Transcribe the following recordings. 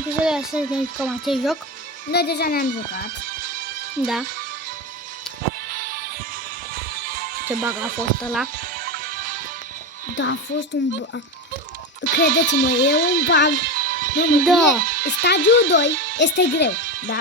episod de astăzi ne jucăm acest joc. Noi deja ne-am jucat. Da. Ce bug a fost ăla? Da, a fost un bug. Credeți-mă, e un bug. Da. Stadiul 2 este greu, da?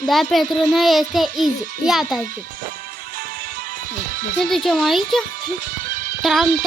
Dar pentru noi este easy. Iată aici. Ne ducem aici. Tram.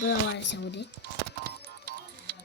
Bă, oare se aude?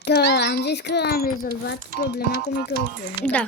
Că am zis că am rezolvat problema cu microfonul. Da.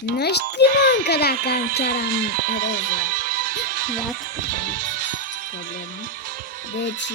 Nu știm încă dacă chiar am rezolvat problema. Deci,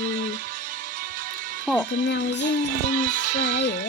când ne auzim, domnișoare,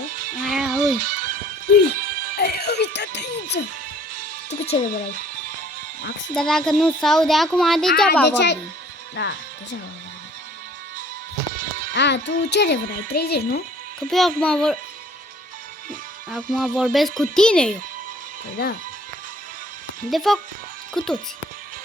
Ui. uite, tăiță! Tu cu ce le vrei? Max? Dar dacă nu s-aude acum, degeaba deci vorbim. Da, degeaba vorbim. Tu ce le vrei? 30, nu? Că pe eu acum vorbesc cu tine eu. Păi da. De fapt, cu toți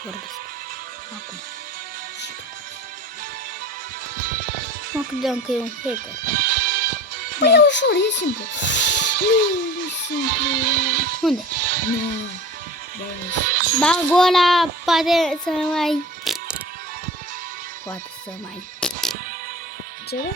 vorbesc. Acum. Mă credeam că e un hacker. Păi e ușor, e simplu. Nu e simplu. Unde? Nu. Bagul ăla poate să mai... Ce?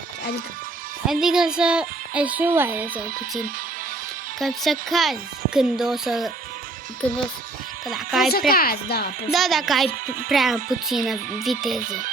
Adică să eșuai sau puțin. Că să cazi când o să... Că dacă ai prea... Cazi, da. Da, dacă ai prea puțină viteză.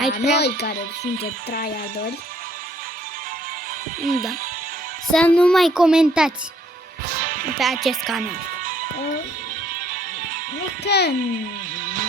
Ai noi care suntem tryharderi. Da. Să nu mai comentați pe acest canal. Nu că nu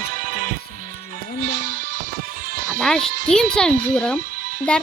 știu să înjurăm, Da, știm să înjurăm, dar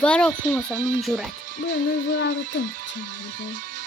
vă rog frumos să nu înjurați. Bă, noi vă arătăm ceva, adică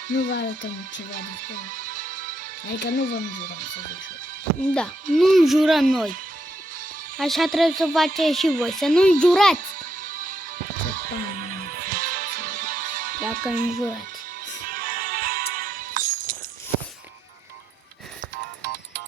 nu vă arătăm ceva despre noi. Adică nu vă înjurăm, să zic. Da, nu înjurăm noi. Așa trebuie să faceți și voi, să nu înjurați. Dacă înjurați.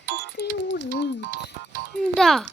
Asta e urât. Da.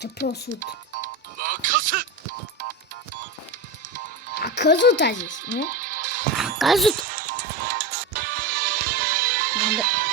Ce prosut. A căzut, a zis, nu? A căzut.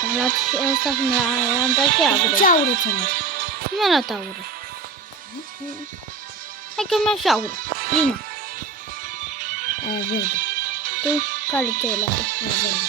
Am luat și ăsta și mi-am dat și aură. Ce aură ți-am Mi-a luat aură. Hai că mi-a și aură. Prima. Aia verde. Tu, care te-ai luat? Aia verde.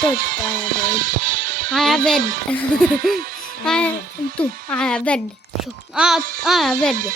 Tot aia verde. Aia verde. Aia, tu, aia verde. Aia verde.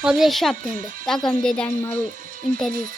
87 unde? Dacă îmi dădea numărul interzis.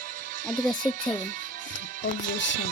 Adică 67. 87.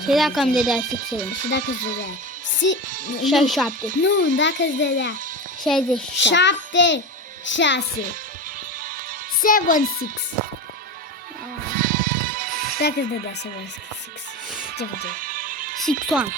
Și dacă îmi dădea 67. Și dacă îți dădea? 67. Nu, dacă îți dădea 67. 7, 6, 7, 6. Dacă îți dădea 7, 6, ce făceai? 6-1.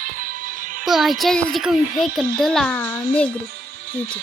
Bă, aici zice că un hacker de la negru. Uite.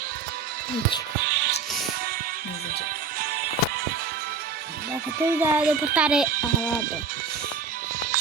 Aici. Nu zice. Dacă te uiți de la depărtare, arată.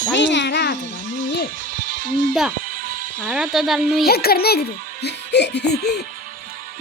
Dar Bine nu- arată, dar nu e. Da. Arată, dar nu e. Hacker negru.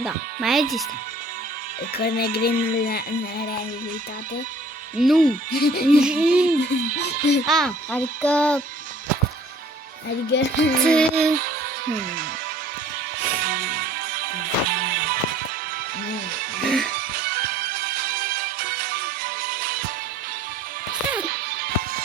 Da, mai există. Hacker negru în realitate. Nu. Adică... Adică...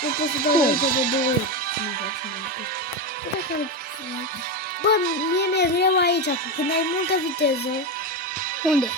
Nu pot să dau uite de 2 ori. Bă, mie mi-e greu aici, că când ai multă viteză. Unde?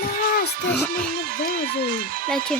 La asta și mă enervează. La ce?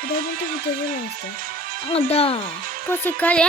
Când ai multă viteză la asta. Da. Poți să cade.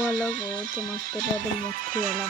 Oală, ce m-a speriat de monstrul ăla.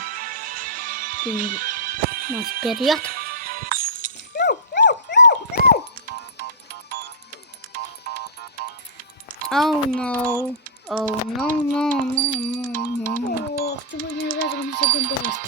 M-a speriat. Oh no. Oh no, no, no, no, no. Ce mă enervează că nu se întâmplă asta.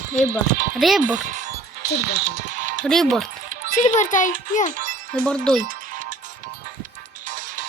Rebirth. Ce libert ai? Rebirth. Ce libert ai? Ia. Rebirth 2.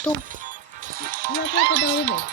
Tu. Eu aproape dau libert.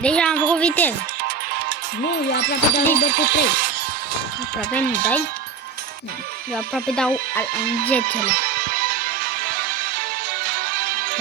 Deja am făcut viteză. Nu, eu aproape dau libert pe 3. Aproape nu dai? Nu. Eu aproape dau în 10-le.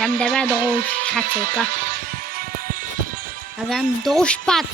Am de-abia 26, ca... Aveam 24.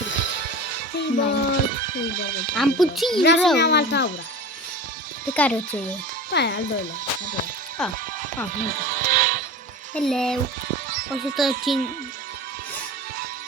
Am puțin Vreau să rău. am alta aura. Pe care o ți iei? Aia, al doilea. Nu. Hello. 105.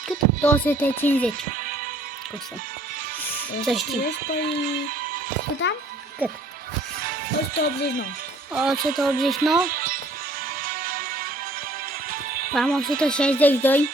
Cât? 250. Costă. Să știi. Păi... Cât am? Cât? 189. 189. Am 162.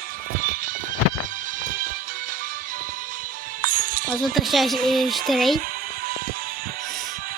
163.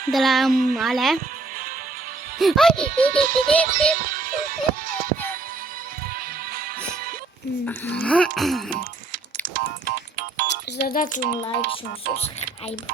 De la alea. Să dați un like și un subscribe.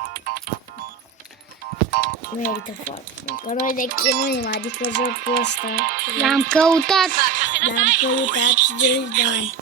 Merită foarte mult. Că noi ne chinuim, adică jocul ăsta L-am căutat. l-am căutat 10 de ani.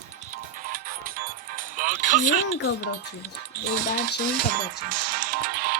Încă vreo 5. 2 de ani și încă vreo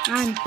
5. Ani.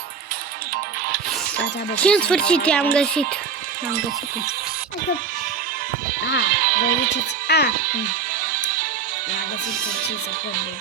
Gata, Și în sfârșit i-am găsit. L-am găsit în sfârșit. Adică... vă ziceți... L-am găsit în 5 secunde.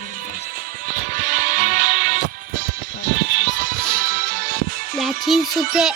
La 500,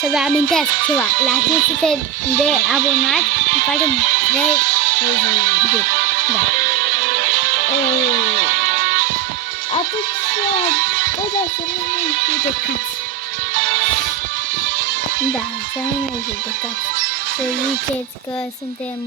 să vă amintesc ceva, la 500 de abonați îmi facem 3 de. Da. Atunci, să nu ne judecați. Da, să nu ne judecați. Să ziceți că suntem...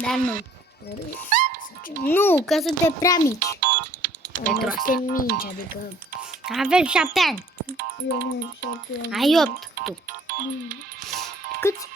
Dar nu. Nu, că suntem prea mici. Pentru asta mici, adică... Avem 7 ani. Eu am 7 ani. Ai 8, tu. Câți?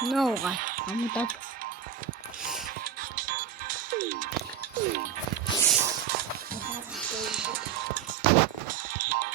9 ani. Am mutat.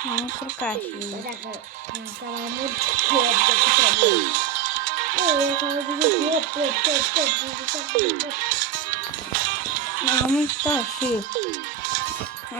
Am încurcat și... Dacă s-a mai mult, cred că trebuie. Am mutat și...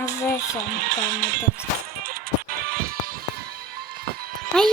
Avea să am mutat. Hai!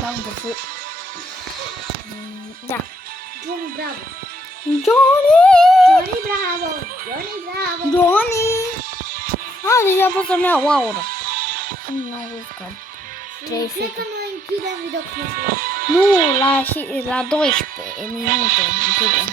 L-am găsit. Da. Johnny Bravo. Johnny! Johnny Bravo. Johnny Bravo. Johnny! Deja pot să-mi iau aură. Nu am văzut că... Cred că noi închidem videoclipul. Nu, la 12 minute închidem.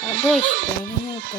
La 12 minute.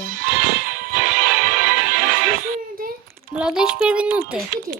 La 12 minute. Cât e?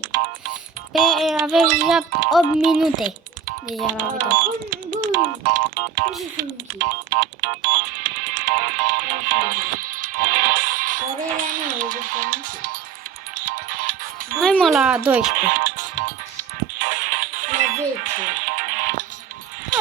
Avem deja 8 minute. Deja la video. Bun. Cum să închid? Părerea mea e de să închid. Hai mă la 12. La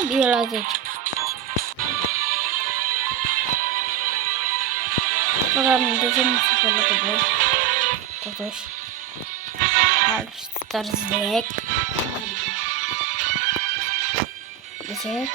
10. Eu la 10. Program de ce nu se pe locul 2. Totuși. Starzec. De ce?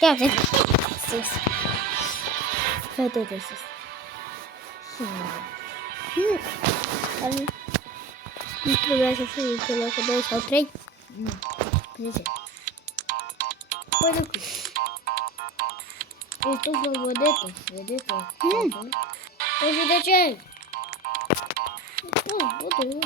Ia uite. Sus. Uite-te sus. Nu trebuia să fie pe locul 2 sau 3? Nu. De ce? Păi de cum? E tot o vedetă. Vedetă. Păi și de ce? Uite.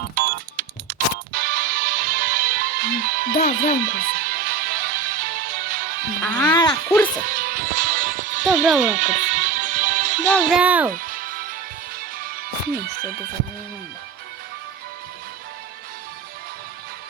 Da, vreau în cursă. La cursă. Da, vreau la cursă. Da, vreau. Nu știu de ce nu.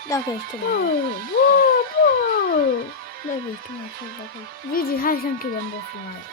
Dacă ești Dacă ești Gigi, hai să închidem de filmare.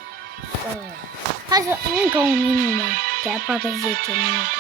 Hai să încă un minut, mă. Că e aproape 10 minute.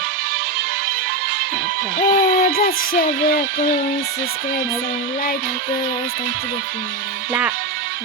Dați share acolo, un subscribe sau un like, că ăsta închide filmarea. La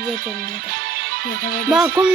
10 minute. Bă, cum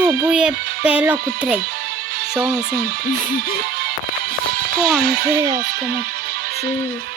nu buie pe locul 3? Și eu nu sunt. Doamne, ferească-mă. Și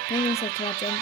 nu să facem.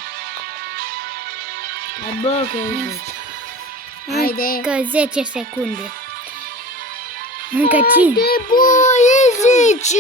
Bă, că e 10. Haide. Încă 10 secunde. Încă 5. Haide, bă, e 10!